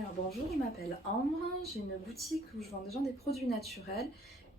Alors bonjour, je m'appelle Ambre, j'ai une boutique où je vends déjà des produits naturels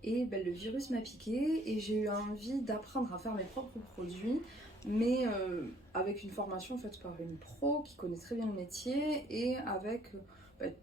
et le virus m'a piqué et j'ai eu envie d'apprendre à faire mes propres produits mais avec une formation faite par une pro qui connaît très bien le métier et avec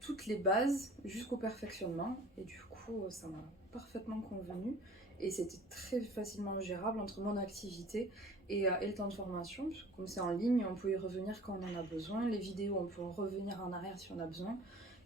toutes les bases jusqu'au perfectionnement et du coup ça m'a parfaitement convenu et c'était très facilement gérable entre mon activité et le temps de formation, parce que comme c'est en ligne, on peut y revenir quand on en a besoin. Les vidéos, on peut revenir en arrière si on a besoin.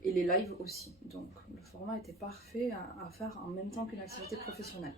Et les lives aussi. Donc le format était parfait à faire en même temps qu'une activité professionnelle.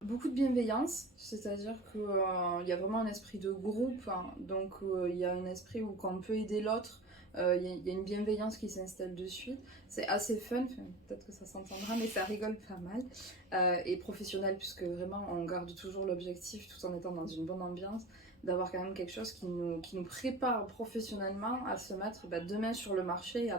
Beaucoup de bienveillance, c'est-à-dire qu'il y a vraiment un esprit de groupe, hein. Donc il y a un esprit où quand on peut aider l'autre, y a une bienveillance qui s'installe de suite. C'est assez fun, enfin, peut-être que ça s'entendra, mais ça rigole pas mal. Et professionnel, puisque vraiment on garde toujours l'objectif, tout en étant dans une bonne ambiance, d'avoir quand même quelque chose qui nous prépare professionnellement à se mettre demain sur le marché et à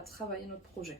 travailler notre projet.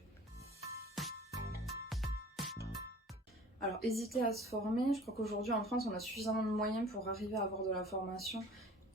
Alors, hésiter à se former, je crois qu'aujourd'hui en France, on a suffisamment de moyens pour arriver à avoir de la formation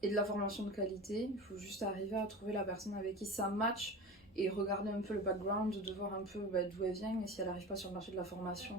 et de la formation de qualité. Il faut juste arriver à trouver la personne avec qui ça match et regarder un peu le background, de voir un peu d'où elle vient et si elle n'arrive pas sur le marché de la formation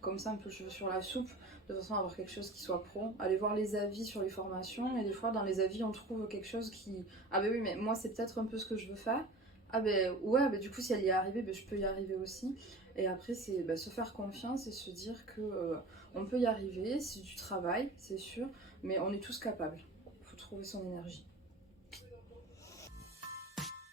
comme ça, un peu cheveux sur la soupe, de façon à avoir quelque chose qui soit pro. Aller voir les avis sur les formations et des fois dans les avis on trouve quelque chose qui... Ah ben oui, mais moi c'est peut-être un peu ce que je veux faire. Ah ben ouais, ben du coup si elle y est arrivée, je peux y arriver aussi. Et après, c'est se faire confiance et se dire que on peut y arriver, c'est du travail, c'est sûr, mais on est tous capables. Il faut trouver son énergie.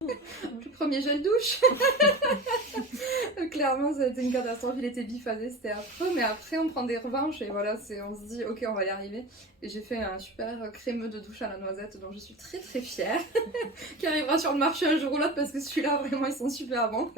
Le premier gel douche, clairement, ça a été une catastrophe. Il était biphasé, c'était affreux, mais après, on prend des revanches et voilà, on se dit, ok, on va y arriver. Et j'ai fait un super crémeux de douche à la noisette dont je suis très très fière, qui arrivera sur le marché un jour ou l'autre parce que celui-là, vraiment, ils sont super bons.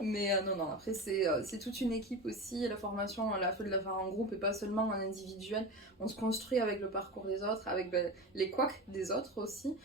Mais non, non, après c'est toute une équipe aussi, la formation, on l'a fait de la faire en groupe et pas seulement en individuel. On se construit avec le parcours des autres, avec les couacs des autres aussi.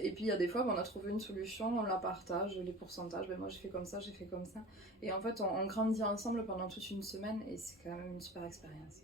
Et puis il y a des fois, on a trouvé une solution, on la partage, les pourcentages, moi j'ai fait comme ça, j'ai fait comme ça. Et en fait, on grandit ensemble pendant toute une semaine et c'est quand même une super expérience.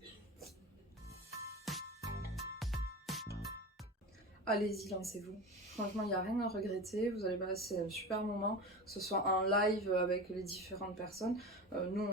Allez-y, lancez-vous. Franchement, il n'y a rien à regretter. Vous allez passer un super moment, que ce soit en live avec les différentes personnes. Nous,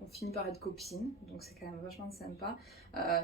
on finit par être copines, donc c'est quand même vachement sympa.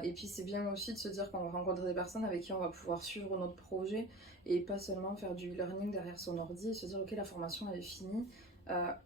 Et puis, c'est bien aussi de se dire qu'on va rencontrer des personnes avec qui on va pouvoir suivre notre projet et pas seulement faire du e-learning derrière son ordi et se dire, ok, la formation, elle est finie.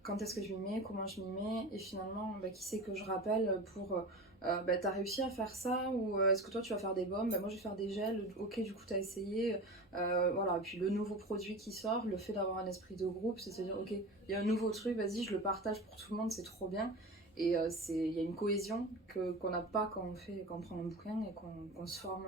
Quand est-ce que je m'y mets, comment je m'y mets, et finalement, qui c'est que je rappelle pour t'as réussi à faire ça ou est-ce que toi tu vas faire des baumes, moi je vais faire des gels, ok du coup t'as essayé, voilà, et puis le nouveau produit qui sort, le fait d'avoir un esprit de groupe, c'est de se dire ok, il y a un nouveau truc, vas-y je le partage pour tout le monde, c'est trop bien, et il y a une cohésion qu'on n'a pas quand on prend un bouquin et qu'on se forme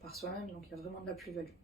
par soi-même, donc il y a vraiment de la plus-value.